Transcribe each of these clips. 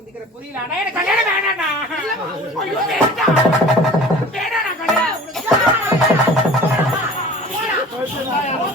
முந்திக்கிற புரியல. ஆனா எனக்கு கல்யாணம் வேணாண்ணா. ஐயோ வேண்டாம். வேணாண்ணா கல்யாணம்.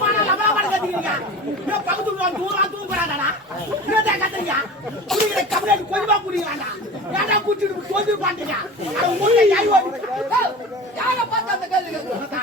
போடா லபா பட கத்திங்க. நீ பக்கத்துல வந்து தூங்குறாடா. நீதா கத்துறியா? குடிக்கிற கப்லெட் கொஞ்சமா குடிக்கறாடா. ஏன்டா குடிச்சிட்டு தோந்து பாட்டீங்க? அது முன்ன யாய் ஓடி. யார பார்த்து அந்த கேள்வி கேக்குறா?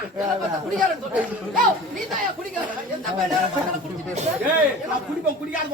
குடிக்காரன்னு சொல்றேன். டேய் நீ தான் குடிக்கார. எந்த பேரல பார்த்தாலும் குடிச்சிட்டு. ஏய் நான் குடிப்பேன் குடிக்காத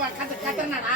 கத்தறனாடா.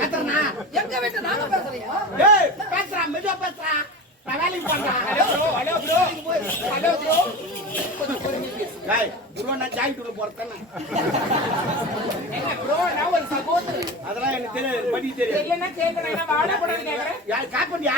கத்தறனா? எங்க வீட்டு நாங்க பேசுறியா? ஏய் பேசுறா மெதுவா பேசுறா. நான் வேலைக்கு பண்றேன். Hello bro. Hello bro. ஏய் ப்ரோ நான் ஜாயிட்டு போறேன். என்ன ப்ரோ நான் ஒரு சகோதரன். அதெல்லாம் எனக்கு தெரியாது. படி தெரியாது. தெரியலன்னா கேக்குறேன். நான் வாடா போடான்னு கேக்குறேன். யார் காப்பண்டியா?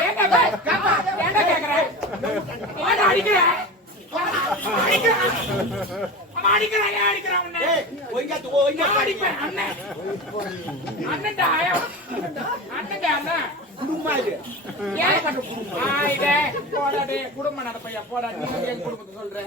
காப்பா ஏன்டா கேக்குறேன்? ஏன்டா அடிக்கிறேன்? அடிக்கிறான். அவன் அடிக்கிறான். ஏன் அடிக்கிறான் உன்னை? ஏய் ஒய்யா அடிப்பேன் அண்ணன். அண்ணன்டா அண்ணன்டா அண்ணன். குடும்பமா இது. ஏன் கண்டு இதே போடா டே குடும்பம் நடப்பையா போடா நீ என் குடும்பத்தை சொல்ற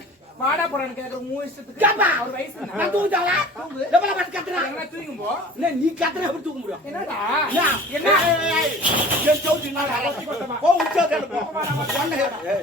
வாடா போடான்னு கேக்குற மூணு இஷ்டத்துக்கு கேப்பா அவர் வயசு நான் தூங்குறேன். டபுளா பட் கத்துறா. என்ன தூங்கும் போ என்ன நீ கத்துற எப்படி தூங்க முடியும்? என்னடா என்ன ஏய் ஜோதி நான் போ உச்சதல போ.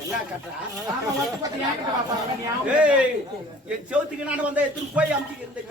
என்ன கத்துறா? ஆமா வந்து பத்தி யார்கிட்ட பாப்பாங்க நீ ஏய் என் ஜோதிக்கு நான் வந்தா எதுக்கு போய் அம்மிக்கு இருந்தேன்.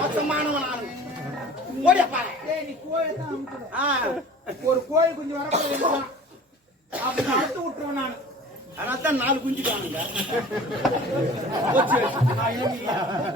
மொத்தமானவன் நான். ஓடியா பாரு. ஏய் நீ கோழி தான் அமுக்குற ஒரு கோழி குஞ்சு வரப்போகுது அப்படி அறுத்து விட்டுருவேன் நான் அதான் 4 குஞ்சு காணுங்க.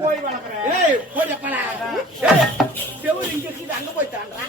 கோழி வளர்க்குறேன் ஏய் ஓடியா பாரு. ஏய் செவுரு இங்க இருக்குது அங்க போய் தாண்டா.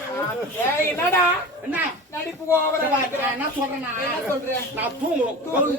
ஏய் என்னடா என்ன நடிப்பு ஓவரா பாக்குறேன் என்ன சொல்றேன்னா என்ன சொல்ற நான் தூங்குறோம்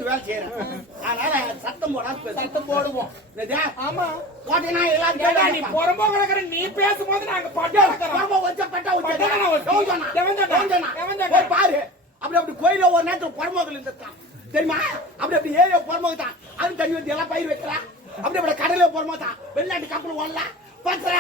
வேலை செய்யறேன். அதனால சத்தம் போடாம சத்தம் போடுவோம் ஆமா போட்டீங்கன்னா எல்லாரும் ஏடா நீ பொறம்போ கிடக்குற நீ பேசும்போது நாங்க பட்டா பொறம்போ வச்ச பாரு. அப்படி கோயில ஒரு நேரத்துல பொறம்போகள் இருந்தான் தெரியுமா? அப்படி ஏரியா பொறம்போக தான் அது தண்ணி வந்து எல்லாம் பயிர் வைக்கலாம். அப்படி கடல பொறம்போக தான் வெளிநாட்டு கப்பல் ஓடலாம் பாக்குற.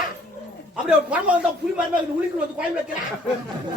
அப்படி ஒரு பொறம்போக தான் புலி மரமாக உளிக்கு வந்து கோயில் வைக்கிறேன்.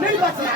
நெல் பாசுற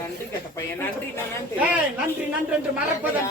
நன்றி கேட்ட பையன் நன்றி நன்றி நன்றி நன்றி என்று மறப்பதன்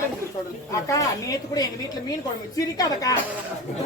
அக்கா நேத்து கூட எங்க வீட்டுல மீன் குழம்பு சிரிக்காதக்கா.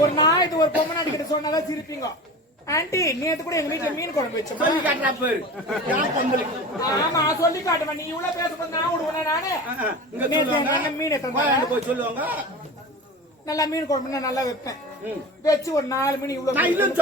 ஒரு நாய் இது ஒரு பொம்மை நாட்டுக்கிட்ட சொன்னாதான் சிரிப்பீங்க. ஆண்டி நேத்து கூட எங்க வீட்டுல மீன் குழம்பு வச்சோம். சொல்லி காட்டுறா பேரு. ஆமா சொல்லி காட்டுவேன். நீ இவ்வளவு பேசும்போது நான் விடுவேன் நானு. மீன் போய் சொல்லுவாங்க. நல்லா மீன் குழம்பு நல்லா வைப்பேன். வச்சு ஒரு 4 மணி இவ்வளவு நான் இல்லன்னு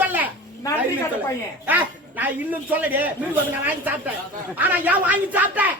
சொல்ல நன்றி காட்ட பையன். நான் இல்லன்னு சொல்லடே. மீன் குழம்பு நான் வாங்கி சாப்பிட்டேன். ஆனா ஏன் வாங்கி சாப்பிட்டேன்?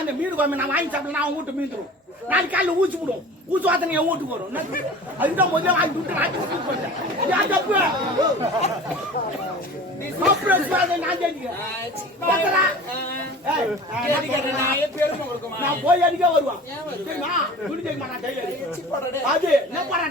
அந்த மீன் குழம்பு நான் வாங்கி சாப்பிட்டேன். நான் வீட்டு மீன் தரும். நாளைக்கு காலையில் ஊச்சி விடும். ஊச்சி வாத்தனை என் வீட்டுக்கு வரும். அதுதான் முதல்ல வாங்கி விட்டு நான் போட்டேன். ஏன் தப்பு? நான் போய் அடிக்க வருவான். அது என்ன பண்ணி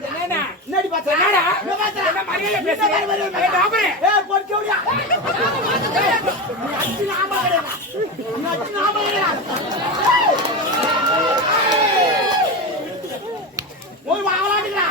ஒரு வாங்கலாட்டுங்களா?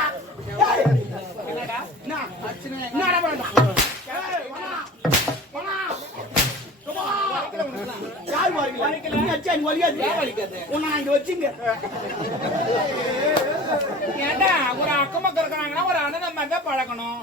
ஏண்டா ஒரு அக்கம் பக்கம் இருக்கிறாங்கன்னா ஒரு அண்ணன் மாதிரி தான் பழக்கணும்.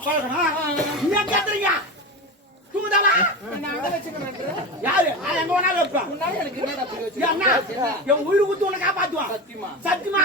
உயிர் ஊத்து உன்னை காப்பாத்துவான். சத்தியமா சத்தியமா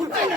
விட்டேன்.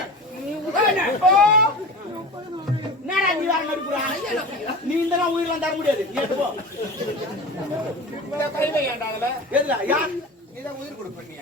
என்னடா நீ வேற நடிப்புறா? நீ இந்த உயிரெல்லாம் தர முடியாது. உயிர் கொடுப்பீங்க.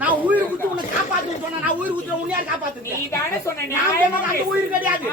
நான் உயிர் குத்து உன்னை காப்பாத்து சொன்ன. நான் உயிர் குத்துற உன்னை யார் காப்பாத்து? நீ தானே சொன்ன. அந்த உயிர் கிடையாது.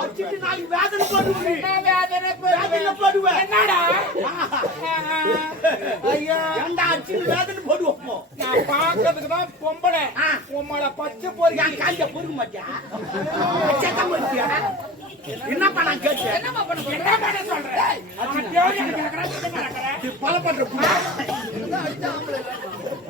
அடிச்சுட்டு நாளைக்கு வேதனை போடுவேன். என்னடா ஐயா ஏண்டா அடிச்சுட்டு வேதனை போடுவோம்? நான் பாக்குறதுக்கு தான் பொம்பளை. உம்மள பச்சை போறீங்க. என் காலிய பொறுக்க மாட்டியா? என்னப்பா நான் கேட்டு என்ன பண்ண சொல்றேன்? பல பண்ற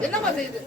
என்னமா செய்யுது?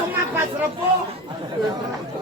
சும்மா பேசுறப்போ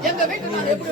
எங்க வீட்டுக்கு நான் எப்படி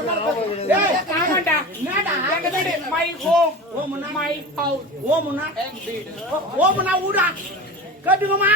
மை ஹோம் மை ஹவுஸ் ஓமுன்னா ஊடா கட்டுக்குமா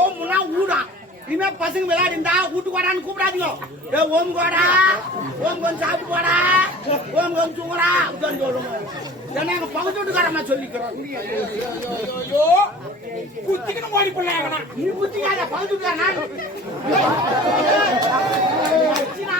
ஓம்னா ஊடா இனிமே பசங்க விளையாடிந்தா வீட்டுக்கு வாடான்னு கூப்பிடாதீங்க ஏ ஓம் கோடா ஓம் கொஞ்சம் சாப்பிட்டு போடா ஓம் கொஞ்சம் தூங்குடா அப்படின்னு சொல்லுவோம் ஏன்னா எங்க பக்கத்து வீட்டுக்காரமா சொல்லிக்கிறோம் ஐயோ குத்திக்கணும் ஓடி போடலாம் நீ குத்திக்காத பக்கத்து வீட்டுக்காரன்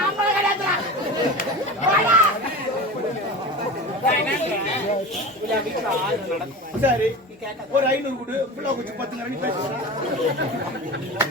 ஆம்பளை கிடையாதுடா சரி ஒரு 500 கொடு புள்ள குச்சி 10 மணி பேசுறேன்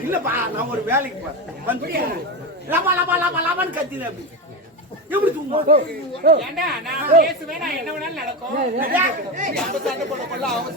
இல்லப்பா நான் ஒரு வேலைக்கு போறேன் வந்து லபா லபா லபா லபான்னு கத்தின அப்படி எப்படி தூங்க ஏண்டா நான் பேசுவேன் நான் என்ன வேணாலும் நடக்கும் சண்டை போடுறாங்க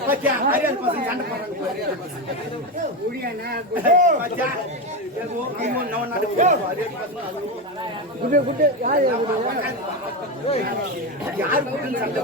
யாரு சண்டை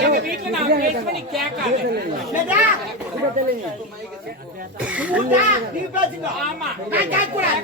எங்க வீட்டுல நான் பேசுவேன் கேட்காது நீ பேசுங்க ஆமா நான் கேட்க கூடாது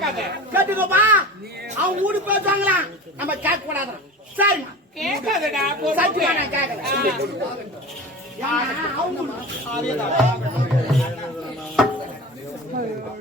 கேட்டுக்கோப்பா அவன் ஊடு பேசுவாங்களா நம்ம கேட்க கூடாது சரிம்மா கேட்காதடா சத்தியமா நான் கேட்கறேன்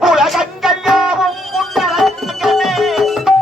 உலகங்கள்யாவும் உன்னரங்கமே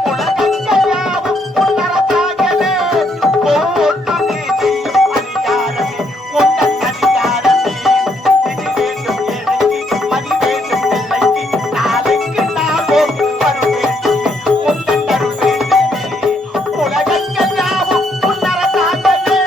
உலகங்கள்யாவும் உன்னரங்கமே ஒவ்வொரு நீதியும் அதிகாரமே உன்னன் அதிகாரமே இது வேண்டும் எனக்கு மதி வேண்டும் பிள்ளைக்கு நாளைக்கு நாமும் வர வேண்டும் உன்னன் அருள் வேண்டுமே உலகங்கள்யாவும் உன்னரங்கமே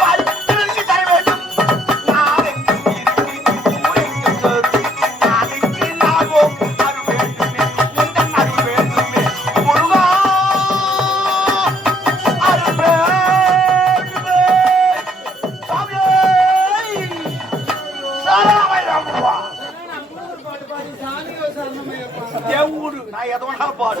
நான் எதை வேணா பாடு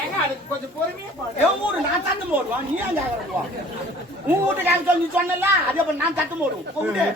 ஏங்க அதுக்கு கொஞ்சம் பொறுமையா பாடு என் ஊரு நான் தட்டு போடுவான் நீ ஏன் கேக்குறப்பா உன் வீட்டுக்காரங்க சொல்லி சொன்னல அதே போல நான் தட்டு போடுவோம் கூப்பிட்டு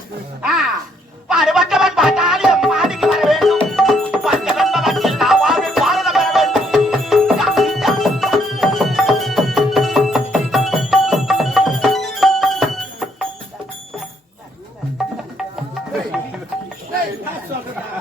பாடுபட்டவன் பார்த்தாலே மாடிக்கு வர வேண்டும் பஞ்சவன் நான் வாழ்வை பாரத பெற வேண்டும்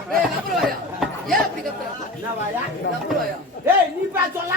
ஏன் அப்படி கத்துற நம்புவாயா ஏய் நீ பா சொல்ல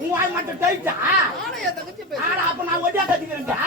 உன் வாய் மட்டும் டைட்டா நானும் என் தங்கச்சி பேச ஆனா அப்ப நான் ஒடியா கட்டிக்கிறேன்டா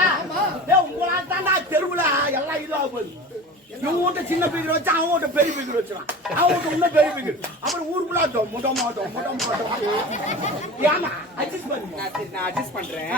ஏய் உங்களால தான்டா தெருவுல எல்லாம் இதுவா போகுது இவன் வீட்டு சின்ன பீக்கர் வச்சு அவன் வீட்டு பெரிய பீக்கர் வச்சுறான் அவன் வீட்டு இன்னும் பெரிய பீக்கர் அப்புறம் ஊருக்குள்ள முட்டை மாட்டோம் ஏமா அட்ஜஸ்ட் பண்ணு நான் அட்ஜஸ்ட் பண்றேன்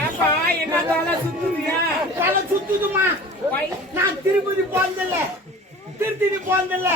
ஏப்பா என்ன சுத்துறியா தலை சுத்துதுமா நான் திருப்பதி போனதில்ல திருத்தணி போனதில்ல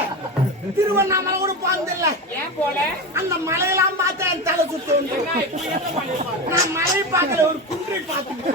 திருவண்ணாமலை கூட போனதில்ல ஏன் போல அந்த மலையெல்லாம் பார்த்தா என் தலை சுத்து என்ன இப்படி என்ன பண்ணிருப்பாங்க நான் மலை பார்க்கல ஒரு குன்றை பார்த்து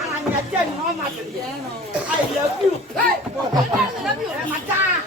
ஆனா நீ அச்சா நோ மாட்டேன் ஐ லவ் யூ மச்சான்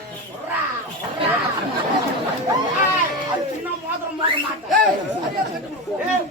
சின்ன மோதிரம் மோத மாட்டேன்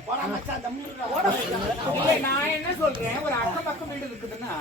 போடா மச்சான் இல்ல நான் என்ன சொல்றேன் ஒரு அக்கம் பக்கம் வீடு இருக்குதுன்னா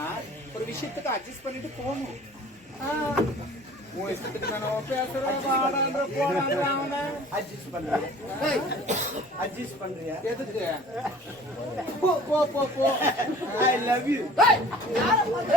ஒரு விஷயத்துக்கு அட்ஜஸ்ட் பண்ணிட்டு போகணும் உன் இஷ்டத்துக்கு நான் பேசுறேன் வாடான்ற போடான்ற அட்ஜஸ்ட் பண்றேன் அட்ஜஸ்ட் பண்றியா எதுக்கு போ போ போ போ ஐ லவ் யூ ஏய்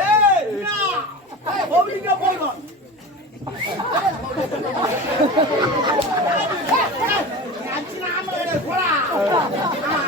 ஏய் பப்ளிக்கா போறோம் அச்சினா ஆமல போடா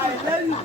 ஐ லவ் யூ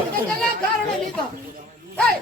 இதுக்கெல்லாம் காரணம் நீதான் ஏய்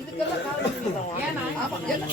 இதுக்கெல்லாம் காரணம் நீதான் ஏன்னா ஆமா என்ன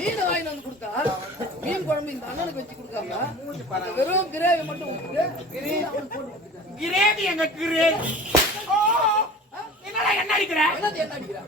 மீன் வாங்கிட்டு வந்து கொடுத்தா மீன் குழம்பு இந்த அண்ணனுக்கு வச்சு கொடுக்காம வெறும் கிரேவி மட்டும் கிரேவி எங்க கிரேவி என்னடா என்ன அடிக்கிற என்ன அடிக்கிறா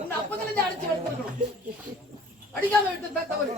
உன்னை அப்பதிலிருந்து அடிச்சு வளர்த்துருக்கணும் அடிக்காம விட்டு தவறு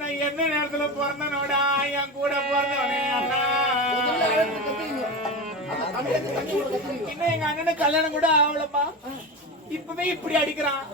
நான் என்ன நேரத்துல பிறந்தனோடா என் கூட பிறந்தவனே அண்ணா இன்னும் எங்க அண்ணனுக்கு கல்யாணம் கூட ஆகலப்பா இப்பவே இப்படி அடிக்கிறான்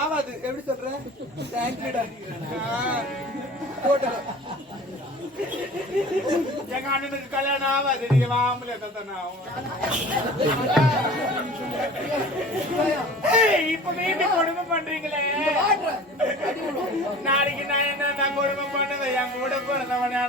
ஆவாது எப்படி சொல்ற எங்க அண்ணனுக்கு கல்யாணம் ஆகாது நீங்க வாமல இப்பவே கொடுமை பண்றீங்களே நாளைக்கு நான் என்ன கொடுமை பண்ணது என் கூட பிறந்தவனா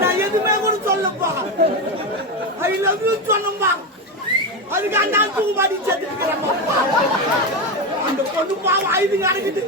நான் எதுவுமே கூட சொல்லப்பா ஐ லவ் யூ சொன்னப்பா அதுக்கு அந்த தூக்கு மாட்டி சேர்த்துக்கிறேன் அந்த பொண்ணு பாவம் ஐந்து கணக்குது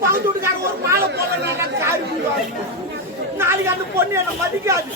பக்கத்து வீட்டுக்காரன் ஒரு மாலை போடல காரி நாளைக்கு அந்த பொண்ணு என்ன மதிக்காது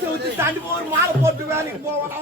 செவுத்து தாண்டி ஒரு மாலை போட்டு வேலைக்கு போவான்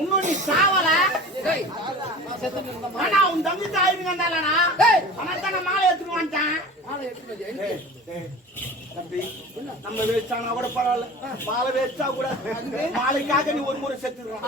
இன்னும் நீ சாவல ஆனா உன் தம்பி தாயின்னு கண்டாலனா ஆனா தானே மாலை எடுத்துட்டு வந்துட்டேன் நம்ம வேஸ்டானா கூட பரவாயில்ல மாலை வேஸ்டா கூட மாலைக்காக நீ ஒரு முறை செத்துடுறான்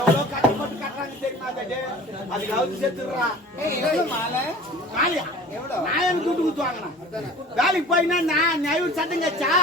எவ்வளவு கஷ்டப்பட்டு கட்டுறாங்க தெரியுமா அதுக்காவது செத்துடுறான் மாலையா நான் எனக்கு துட்டு குத்துவாங்கண்ணா வேலைக்கு போயினா நான் நைவர் சட்டம் கச்சா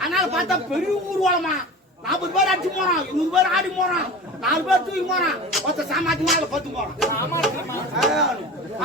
அதனால பார்த்தா பெரிய ஊர்வலமா 40 பேர் அடிச்சு போறான் 100 பேர் ஆடி போறான் 4 பேர் தூக்கி போறான் ஒருத்த சாமாத்தி மாலை 10 போறான்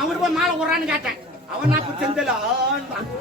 அவன் போய் மாலை விடுறான்னு கேட்டேன் அவன் நான் இப்ப செந்தல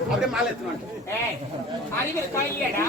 அப்படியே மாலை எடுத்துவான் அறிவியல் காயிலடா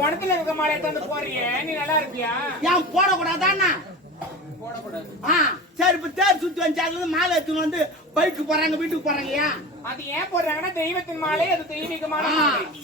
படத்துல இருக்க மாலை எடுத்து வந்து போறியே நீ நல்லா இருப்பியா ஏன் போடக்கூடாதாண்ணா சரி இப்ப தேர் சுத்தி வந்து மாலை எடுத்துன்னு வந்து பைக்கு போறாங்க வீட்டுக்கு போறாங்க ஏன் அது ஏன் போடுறாங்கன்னா தெய்வத்தின் மாலை அது தெய்வீகமான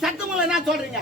சத்தமல்ல என்ன சொல்றீங்க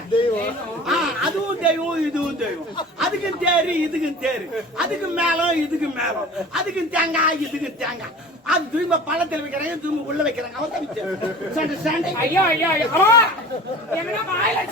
அதுவும் தெய்வம் இதுவும் தெய்வம் அதுக்கும் தேரு இதுக்கும் தேரு அதுக்கு மேலும் இதுக்கு மேலும் அதுக்கும் தேங்காய் இதுக்கும் தேங்காய் அது திரும்ப பழத்தில் வைக்கிறாங்க திரும்ப உள்ள வைக்கிறாங்க அவன் ஐயோ ஐயோ என்ன மாலை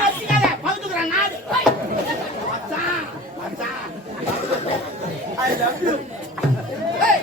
வச்சுக்காத பகுத்துக்கிறான் நாடு I love you. Hey!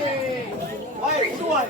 Why? Why?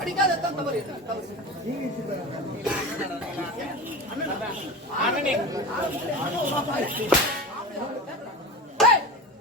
அடிக்காத தவறு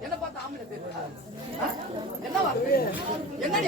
என்ன பார்த்தா ஆம்பளை பேரு என்னவா என்னடி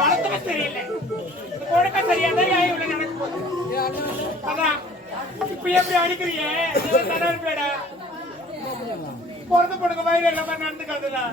வளர்த்தவே தெரியல கொடுக்க சரியாதான் எனக்கு அதான் இப்ப எப்படி அடிக்கிறீங்க பேடா பிறந்த பொண்ணுங்க வயிறு எல்லாமே நடந்துக்காதுடா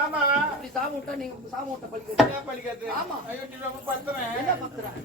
ஆமா அப்படி சாம விட்டா நீங்க சாம விட்ட பழிக்கிறது பழிக்காது ஆமா ஐயோ நீ ரொம்ப பத்துறேன் என்ன பத்துறேன்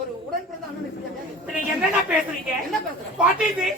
ஒரு உடன் பிறந்த அண்ணன் என்னடா பேசுறீங்க என்ன பேசுறேன் பாட்டி இது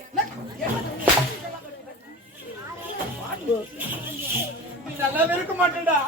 நீ நல்லாவே இருக்க மாட்டேடா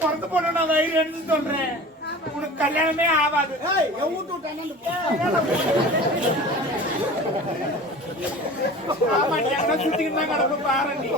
பிறந்த பொண்ணு நான் வயிறு எடுத்து சொல்றேன் உனக்கு கல்யாணமே ஆகாது ஆமா நீ என்ன சுத்திக்கிட்டு தான் கிடப்ப பாரு நீ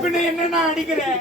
பின்ன என்ன நான் அடிக்கிறேன்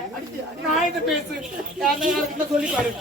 நான் இதை பேசு யாருக்கிட்ட சொல்லி பாரு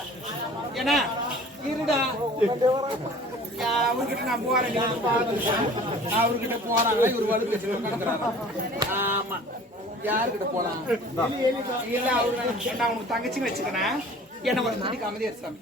ஏன்னா இருடா அவர்கிட்ட நான் போறேன் அவர்கிட்ட போறாங்க இவர் வலு பேசுறாரு ஆமா யாருக்கிட்ட போலாம் இல்ல அவரு நான் உனக்கு தங்கச்சின்னு வச்சுக்கிறேன் என்ன ஒரு தண்ணிக்கு அமைதியா சாமி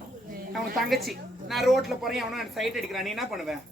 நான் உனக்கு தங்கச்சி நான் ரோட்ல போறேன் அவனும் நான் சைட் அடிக்கிறான் நீ என்ன பண்ணுவேன்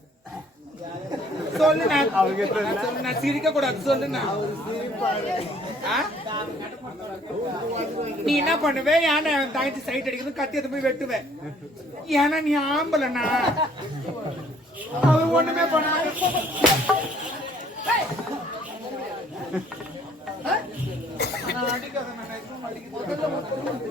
சொல்லு நான் சிரிக்க கூடாது சொல்லு நீ என்ன பண்ணுவேன் ஏன்னா தங்கச்சி சைட் அடிக்கிறது கத்தி போய் வெட்டுவேன் ஏன்னா நீ ஆம்பலண்ணா அவர் ஒண்ணுமே பண்ணாது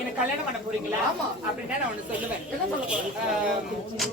எனக்கு கல்யாணம் பண்ண போறீங்களா? ஆமா. அப்படின்னா நான் ஒண்ணு சொல்லுவேன். என்ன சொல்ல போற?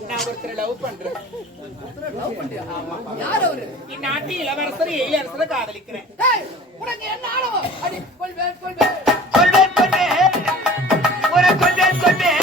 நான் ஒருத்தரை லவ் பண்றேன். லவ் பண்றியா? யார் அவரு? இந்நாட்டு இளவரசர் எழிலரசரை காதலிக்கிறேன். டேய், உனக்கு என்ன ஆளவம்? அடி கொள்வேன் கொள்வேன். சொல்வேன் சொல்வேன் ஒரு சொல்வேன் சொல்வேன்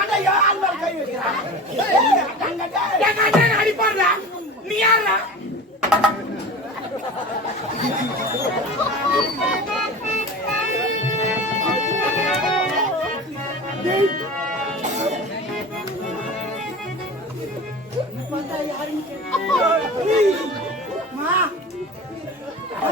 ஏன்டா யார் மேல கை வைக்கிறா? எங்க அண்ணன் அடிப்பாருடா. நீ யாருடா?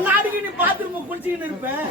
நாளைக்கு நீ பாத்ரூம் குளிச்சுக்கிட்டு இருப்பேன்.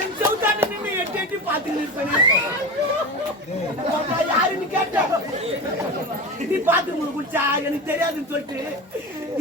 என் சவுத்தாண்டி நின்று எட்டி எட்டி பாத்துக்கிட்டு இருப்பேன். யாருன்னு கேட்ட நீ பாத்ரூம் குளிச்சா எனக்கு தெரியாதுன்னு சொல்லிட்டு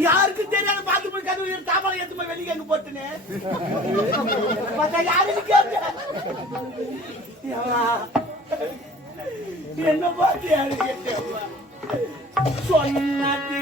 யாருக்கும் தெரியாத பாத்ரூம் கதவு தாப்பாளம் எடுத்து போய் வெளியே எங்க போட்டுன்னு பார்த்தா யாருன்னு கேட்ட என்ன பார்த்து யாரு கேட்ட சொன்னது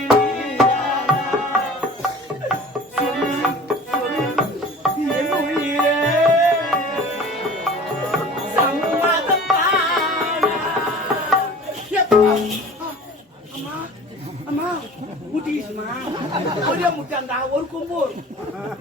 ஒரே முட்டாண்டா ஒரு கொம்பு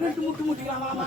ரெண்டு முட்டு முட்டிக்கலாம்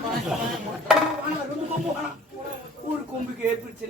ரெண்டு கொம்பு ஒரு கொம்புக்கு ஏற்படுச்சு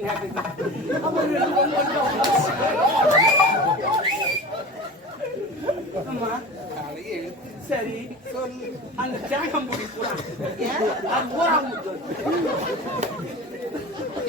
அம்மா சரி அந்த தேங்காய் மூடி போறான் அது ஊரா முட்டு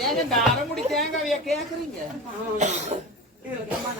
ஏங்க இந்த அரைமுடி தேங்காவையா கேக்குறீங்க?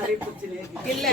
நிறைய பிரச்சனை இல்ல,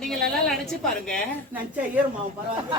நீங்க நல்லா நினைச்சு பாருங்க. நினைச்சா ஏறுமாவும் பரவாயில்ல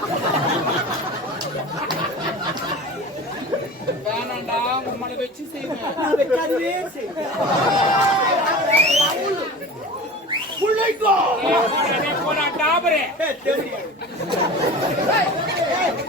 வேணாண்டா, உங்களை வச்சு செய்வேன். நான் வைக்காதவே செய்வேன் போடா டாபரே.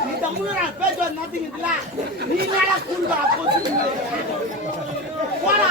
நீ தமிழா பேசுவது மாத்தீங்கல்ல நீ மேல கூண்டா போடா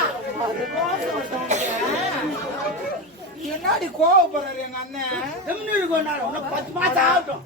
என்னடி கோவப்படுறாரு எங்க அண்ணன்? தமிழ் கொண்டாடும் இன்னும் 10 மாசம் ஆகட்டும்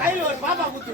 கையில் ஒரு பாப்பா குத்து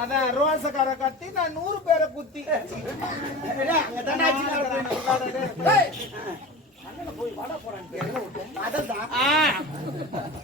அதான் ரோசக்கார கட்டி நான் 100 பேரை குத்தி. அங்க தண்டாச்சு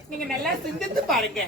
நீங்க நல்லா சிந்தித்து பாருங்க.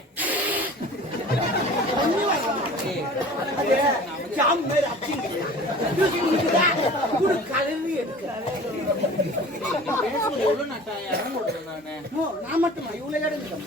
நான் மட்டுமா இவ்வளவு இடம்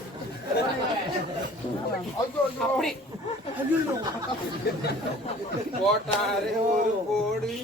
அப்படி போட்டாரு ஒரு கோடு.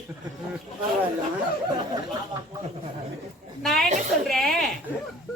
நான் என்ன சொல்றேன்,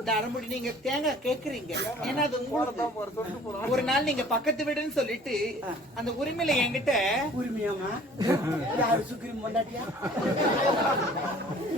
தரமுடி நீங்க தேங்காய் கேக்குறீங்க. ஏன்னா அது உங்களுக்கு ஒரு நாள் நீங்க பக்கத்து வீடுன்னு சொல்லிட்டு அந்த உரிமையில என்கிட்ட உரிமையாமா யாரு சுக்ரீம் கொண்டாட்டியா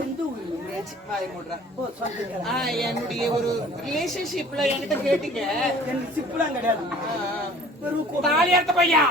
எந்த உரிமை என்னுடைய ஒரு ரிலேஷன்ஷிப்ல என்கிட்ட கேட்டீங்க. எனக்கு சிப்புலாம் கிடையாது தாலி அறுத்த பையா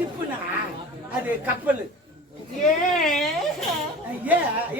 சிப்புனா அது கப்பல்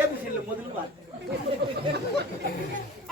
ஏபிசில முதல்ல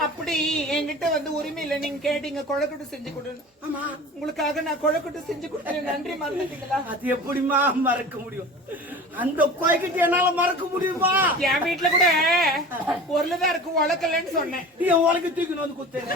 அப்படி என்கிட்ட வந்து உரிமை இல்ல. நீங்க கேட்டீங்க கொழக்கட்டு செஞ்சு கொடு. ஆமா உங்களுக்காக நான் கொழக்கட்டு செஞ்சு கொடுத்தேன். நன்றி மறந்துட்டீங்களா? அது எப்படிமா மறக்க முடியும்? அந்த கோய்கிட்ட என்னால மறக்க முடியுமா? என் வீட்டுல கூட பொருள்தான் இருக்கு, உழக்கலன்னு சொன்னேன். நீ உலக தூக்கின்னு வந்து குத்தேன்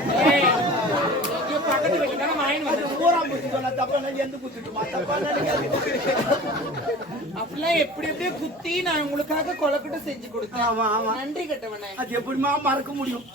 பக்கத்து வீட்டுல வாங்கி வந்து ஊராம் குத்தி சொன்னா தப்பா எந்த குத்திட்டுமா தப்பா அப்படிலாம் எப்படி எப்படியோ குத்தி நான் உங்களுக்காக கொழக்கட்டு செஞ்சு கொடுத்தேன். ஆமா ஆமா நன்றி கட்டவனே. அது எப்படிமா மறக்க முடியும்?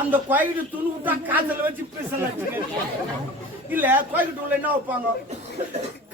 அந்த கோயிட்டு துணு விட்டா காதல வச்சு பேசலாம். இல்ல கோயிட்டு உள்ள என்ன வைப்பாங்க?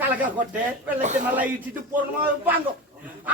கலக்கா கொட்டை வெள்ளத்தை நல்லா இடிச்சிட்டு போடணுமா வைப்பாங்க.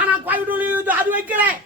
ஆனா கோயிட்டு அது வைக்கிறேன்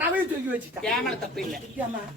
ரவை தூக்கி வச்சுட்டேன். கேமரா தப்பு இல்ல,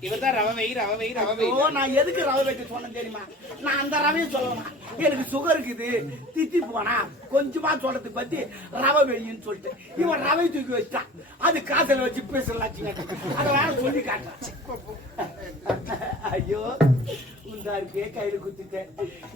இவர்தான் ரவை வை ரவை வை ரவை வை. நான் எதுக்கு ரவை வைக்க சொன்னேன் தெரியுமா? நான் அந்த ரவையை சொல்லலாம். எனக்கு சுகர் இருக்குது தித்தி போனா கொஞ்சமா சொல்றது பத்தி ரவை வெயின்னு சொல்லிட்டு இவன் ரவை தூக்கி வச்சுட்டான். அது காசுல வச்சு பேசலாம். அதை வேற சொல்லி காட்டுறான். ஐயோ இந்த இருக்கே கையில குத்திட்டேன்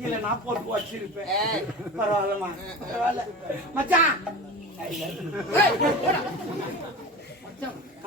இல்ல நான் போட்டு வச்சிருப்பேன் பரவாயில்லமா பரவாயில்ல மச்சான்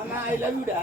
அம்மா ஐ லவ் யூ டா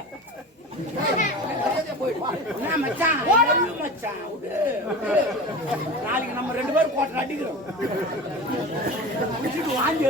என்ன மச்சான் மச்சான் நாளைக்கு நம்ம 2 பேரும் கோட்டை அடிக்கிறோம் வாங்கி